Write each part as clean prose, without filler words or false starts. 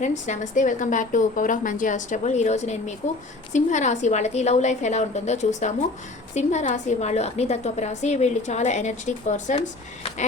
Friends, నమస్తే. Welcome back to power of మంచి అస్టబుల్. ఈరోజు నేను మీకు సింహరాశి వాళ్ళకి లవ్ లైఫ్ ఎలా ఉంటుందో చూస్తాము. సింహరాశి వాళ్ళు అగ్నితత్వపు రాశి. వీళ్ళు చాలా ఎనర్జెటిక్ పర్సన్స్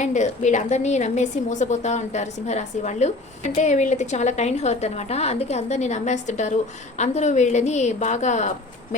అండ్ వీళ్ళందరినీ నమ్మేసి మోసపోతూ ఉంటారు సింహరాశి వాళ్ళు. అంటే వీళ్ళది చాలా కైండ్ హార్ట్ అనమాట. అందుకే అందరినీ నమ్మేస్తుంటారు. అందరూ వీళ్ళని బాగా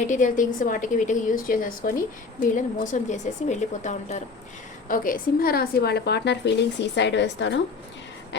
మెటీరియల్ థింగ్స్ వాటికి వీటికి యూజ్ చేసేసుకొని వీళ్ళని మోసం చేసేసి వెళ్ళిపోతూ ఉంటారు. ఓకే, సింహరాశి వాళ్ళ పార్ట్నర్ ఫీలింగ్స్ ఈ సైడ్ వేస్తాను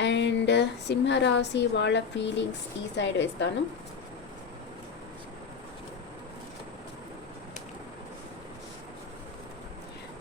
అండ్ సింహరాశి వాళ్ళ ఫీలింగ్స్ ఈ సైడ్ వేస్తాను.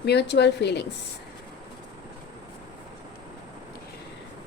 Mutual feelings.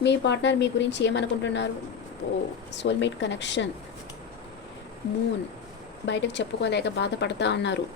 మీ పార్ట్నర్ మీ గురించి ఏమనుకుంటున్నారు? Soulmate connection. మూన్. బయటకు చెప్పుకోలేక బాధపడతా ఉన్నారు.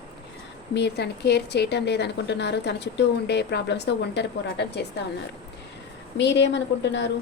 మీరు తన కేర్ చేయటం లేదనుకుంటున్నారు. తన చుట్టూ ఉండే ప్రాబ్లమ్స్తో ఒంటరి పోరాటం చేస్తూ ఉన్నారు. మీరేమనుకుంటున్నారు?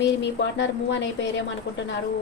మీరు మీ పార్ట్నర్ మూవ్ అని అయిపోయారేమో అనుకుంటున్నారు.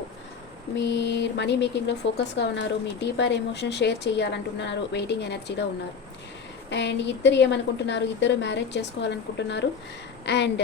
మీరు మనీ మేకింగ్లో ఫోకస్గా ఉన్నారు. మీ డీపర్ ఎమోషన్ షేర్ చేయాలంటున్నారు. వెయిటింగ్ ఎనర్జీలో ఉన్నారు. అండ్ ఇద్దరు ఏమనుకుంటున్నారు? ఇద్దరు మ్యారేజ్ చేసుకోవాలనుకుంటున్నారు అండ్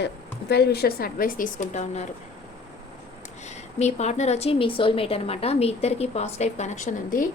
వెల్ విషర్స్ అడ్వైస్ తీసుకుంటా ఉన్నారు. మీ పార్ట్నర్ వచ్చి మీ సోల్మేట్ అనమాట. మీ ఇద్దరికి పాస్ట్ లైఫ్ కనెక్షన్ ఉంది.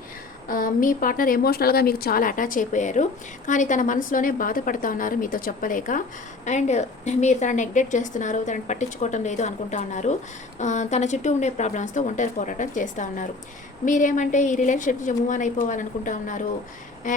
మీ పార్ట్నర్ ఎమోషనల్గా మీకు చాలా అటాచ్ అయిపోయారు, కానీ తన మనసులోనే బాధపడుతూ ఉన్నారు మీతో చెప్పలేక. అండ్ మీరు తన నెగ్లెక్ట్ చేస్తున్నారు, తనని పట్టించుకోవటం లేదు అనుకుంటా ఉన్నారు. తన చుట్టూ ఉండే ప్రాబ్లమ్స్తో ఒంటరి పోరాటం చేస్తూ ఉన్నారు. మీరేమంటే ఈ రిలేషన్షిప్ నుంచి మూవ్ ఆన్ అయిపోవాలనుకుంటా ఉన్నారు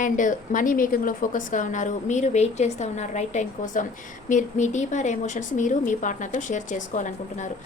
అండ్ మనీ మేకింగ్లో ఫోకస్గా ఉన్నారు. మీరు వెయిట్ చేస్తూ ఉన్నారు రైట్ టైం కోసం. మీరు మీ డీపర్ ఎమోషన్స్ మీరు మీ పార్ట్నర్తో షేర్ చేసుకోవాలనుకుంటున్నారు.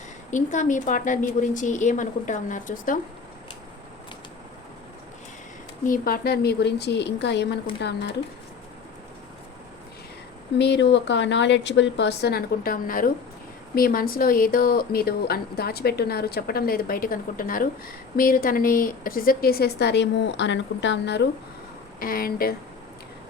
ఇంకా మీ పార్ట్నర్ మీ గురించి ఏమనుకుంటా ఉన్నారు చూస్తాం. మీ పార్ట్నర్ మీ గురించి ఇంకా ఏమనుకుంటా ఉన్నారు? మీరు ఒక నాలెడ్జబుల్ పర్సన్ అనుకుంటా ఉన్నారు. మీ మనసులో ఏదో మీరు దాచిపెట్టున్నారు, చెప్పడం లేదు బయటకు అనుకుంటున్నారు. మీరు తనని రిజెక్ట్ చేసేస్తారేమో అని అనుకుంటా ఉన్నారు అండ్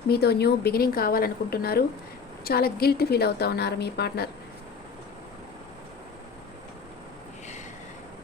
మీతో న్యూ బిగినింగ్ కావాలనుకుంటున్నారు. చాలా గిల్ట్ ఫీల్ అవుతూ ఉన్నారు మీ పార్ట్నర్.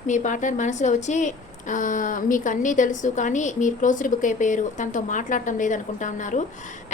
మీ పార్ట్నర్ మనసులో వచ్చి మీకు అన్నీ తెలుసు, కానీ మీరు క్లోజ్డ్ బుక్ అయిపోయారు, తనతో మాట్లాడటం లేదనుకుంటా ఉన్నారు.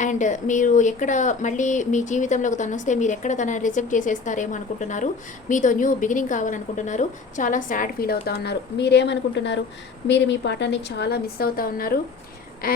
అండ్ మీరు ఎక్కడ మళ్ళీ మీ జీవితంలోకి తను వస్తే మీరు ఎక్కడ తనని రిజెక్ట్ చేసేస్తారేమో అనుకుంటున్నారు. మీతో న్యూ బిగినింగ్ కావాలనుకుంటున్నారు. చాలా సాడ్ ఫీల్ అవుతూ ఉన్నారు. మీరేమనుకుంటున్నారు? మీరు మీ పార్ట్నర్ని చాలా మిస్ అవుతూ ఉన్నారు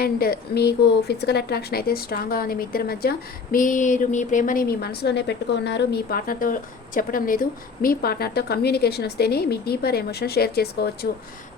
అండ్ మీకు ఫిజికల్ అట్రాక్షన్ అయితే స్ట్రాంగ్గా ఉంది మీ ఇద్దరి మధ్య. మీరు మీ ప్రేమని మీ మనసులోనే పెట్టుకున్నారు, మీ పార్ట్నర్తో చెప్పడం లేదు. మీ పార్ట్నర్తో కమ్యూనికేషన్ వస్తేనే మీ డీపర్ ఎమోషన్ షేర్ చేసుకోవచ్చు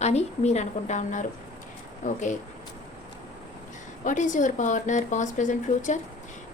అని మీరు అనుకుంటా ఉన్నారు. Okay, what is your partner past present future?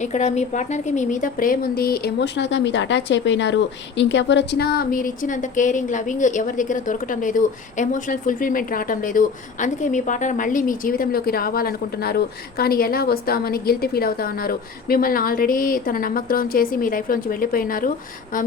ఇక్కడ మీ పార్ట్నర్కి మీ మీద ప్రేమ ఉంది, ఎమోషనల్గా మీద అటాచ్ అయిపోయినారు. ఇంకెవరు వచ్చినా మీరు ఇచ్చినంత కేరింగ్ లవింగ్ ఎవరి దగ్గర దొరకటం లేదు, ఎమోషనల్ ఫుల్ఫిల్మెంట్ రావటం లేదు. అందుకే మీ పార్ట్నర్ మళ్ళీ మీ జీవితంలోకి రావాలనుకుంటున్నారు, కానీ ఎలా వస్తామని గిల్టీ ఫీల్ అవుతా ఉన్నారు. మిమ్మల్ని ఆల్రెడీ తన నమ్మకద్రోహం చేసి మీ లైఫ్లోంచి వెళ్ళిపోయినారు.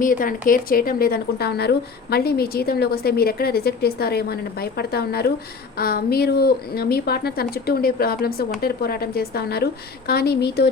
మీరు తనని కేర్ చేయటం లేదనుకుంటా ఉన్నారు. మళ్ళీ మీ జీవితంలోకి వస్తే మీరు ఎక్కడ రిజెక్ట్ చేస్తారేమో అని భయపడతా ఉన్నారు. మీరు మీ పార్ట్నర్ తన చుట్టూ ఉండే ప్రాబ్లమ్స్ ఒంటరి పోరాటం చేస్తూ ఉన్నారు, కానీ మీతో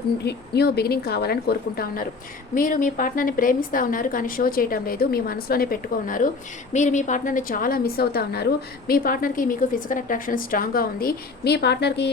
న్యూ బిగినింగ్ కావాలని కోరుకుంటా ఉన్నారు. మీరు మీ పార్ట్నర్ని ప్రేమిస్తూ ఉన్నారు, కానీ షో చేయటం లేదు, మీ మనసులోనే పెట్టుకున్నారు. మీరు మీ పార్ట్నర్ని చాలా మిస్ అవుతూ ఉన్నారు. మీ పార్ట్నర్కి మీకు ఫిజికల్ అట్రాక్షన్ స్ట్రాంగ్గా ఉంది. మీ పార్ట్నర్కి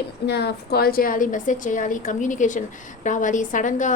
కాల్ చేయాలి, మెసేజ్ చేయాలి, కమ్యూనికేషన్ రావాలి, సడన్గా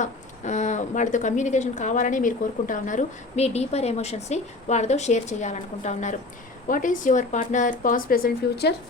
వాళ్ళతో కమ్యూనికేషన్ కావాలని మీరు కోరుకుంటా ఉన్నారు. మీ డీపర్ ఎమోషన్స్ని వాళ్ళతో షేర్ చేయాలనుకుంటా ఉన్నారు. What is your partner past present future?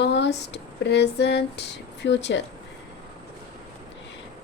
Past present future.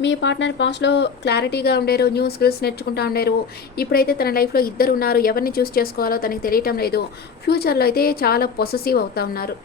Me partner పాస్ట్లో క్లారిటీగా ఉండేరు, న్యూ స్కిల్స్ నేర్చుకుంటూ ఉండేరు. ఇప్పుడైతే తన లైఫ్లో ఇద్దరు ఉన్నారు. ఎవరిని చూస్ చేసుకోవాలో తనకి తెలియటం లేదు. ఫ్యూచర్లో అయితే చాలా పొసెసివ్ అవుతూ ఉన్నారు.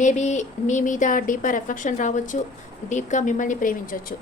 మేబీ మీ మీద డీపర్ ఎఫెక్షన్ రావచ్చు, డీప్గా మిమ్మల్ని ప్రేమించవచ్చు.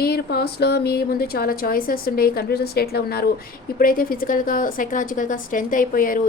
మీరు పాస్ట్లో మీ ముందు చాలా చాయిసెస్ ఉండే కన్ఫ్యూజన్ స్టేట్లో ఉన్నారు. ఇప్పుడైతే ఫిజికల్గా సైకలాజికల్గా స్ట్రెంగ్త్ అయిపోయారు,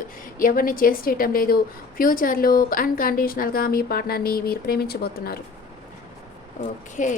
ఎవరిని చేసి చేయటం లేదు. ఫ్యూచర్లో అన్కండిషనల్గా మీ పార్ట్నర్ని మీరు ప్రేమించబోతున్నారు. ఓకే,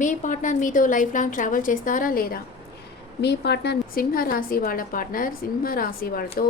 మీ పార్ట్నర్ మీతో లైఫ్ లాంగ్ ట్రావెల్ చేస్తారా లేదా? మీ పార్ట్నర్ సింహరాశి వాళ్ళ పార్ట్నర్ సింహరాశి వాళ్ళతో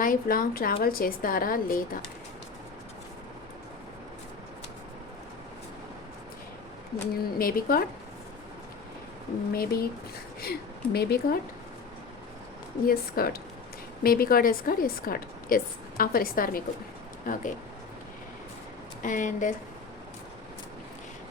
లైఫ్ లాంగ్ ట్రావెల్ చేస్తారా లేదా? Maybe card, maybe card, yes card, maybe card, yes card, yes card, yes offer ఇస్తారు మీకు. ఓకే, అండ్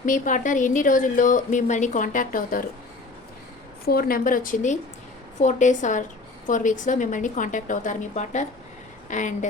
మీ పార్ట్నర్ ఎన్ని రోజుల్లో మిమ్మల్ని కాంటాక్ట్ అవుతారు? 4 నెంబర్ వచ్చింది. 4 days ఆర్ 4 వీక్స్లో మిమ్మల్ని కాంటాక్ట్ అవుతారు మీ పార్ట్నర్. అండ్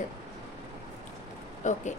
ఓకే,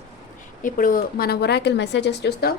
ఇప్పుడు మనం ఒరాకిల్ మెసేజెస్ చూస్తాం.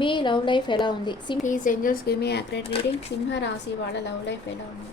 మీ లవ్ లైఫ్ ఎలా ఉంది? Please angels give me accurate reading. సింహ రాశి వాళ్ళ లవ్ లైఫ్ ఎలా ఉంది?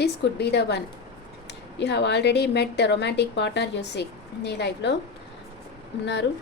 This could be the one. You have already met the romantic partner you seek. నీ లైఫ్లో ఉన్నారు.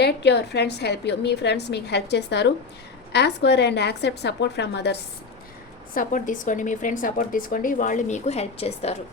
Let your friends help you. మీ ఫ్రెండ్స్ మీకు హెల్ప్ చేస్తారు. Ask for and accept support from others. Support తీసుకోండి, మీ ఫ్రెండ్స్ సపోర్ట్ తీసుకోండి, వాళ్ళు మీకు హెల్ప్ చేస్తారు.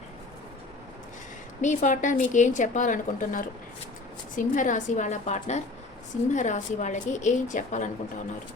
మీ పార్ట్నర్ మీకు ఏం చెప్పాలనుకుంటున్నారు? సింహరాశి వాళ్ళ పార్ట్నర్ సింహరాశి వాళ్ళకి ఏం చెప్పాలనుకుంటున్నారు?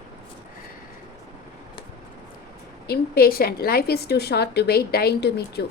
Impatient. Life is too short to wait, dying to meet you.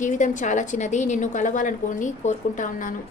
జీవితం చాలా చిన్నది, నిన్ను కలవాలనుకుని కోరుకుంటా ఉన్నాను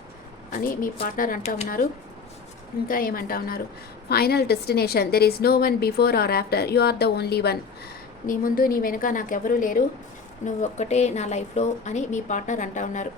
అని మీ పార్ట్నర్ అంటా ఉన్నారు. ఇంకా ఏమంటా ఉన్నారు? Final destination. There is no one before or after, you are the only one. నీ ముందు నీ వెనుక నాకెవరూ లేరు, నువ్వు ఒక్కటే నా లైఫ్లో అని మీ పార్ట్నర్ అంటా ఉన్నారు.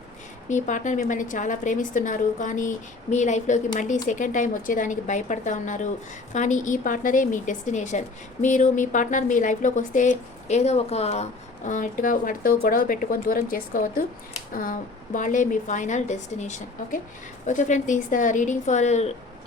మీ పార్ట్నర్ మిమ్మల్ని చాలా ప్రేమిస్తున్నారు, కానీ మీ లైఫ్లోకి మళ్ళీ సెకండ్ టైం వచ్చేదానికి భయపడతా ఉన్నారు. కానీ ఈ పార్ట్నరే మీ డెస్టినేషన్. మీరు మీ పార్ట్నర్ మీ లైఫ్లోకి వస్తే ఏదో ఒక ఇటుగా వాటితో గొడవ పెట్టుకొని దూరం చేసుకోవద్దు. వాళ్ళే మీ final destination. Okay friends, this the reading for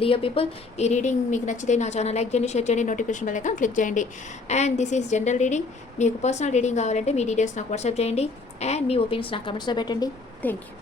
Leo people. ఈ రీడింగ్ మీకు నచ్చితే నా ఛానల్ లైక్ చేయండి, షేర్ చేయండి, నోటిఫికేషన్ బెల్ ఐకాన్ క్లిక్ చేయండి. And this is general reading. మీకు పర్సనల్ రీడింగ్ కావాలంటే మీ డీటెయిల్స్ నాకు వాట్సాప్ చేయండి అండ్ మీ ఒపీనియన్స్ నాకు కమెంట్స్లో పెట్టండి. Thank you.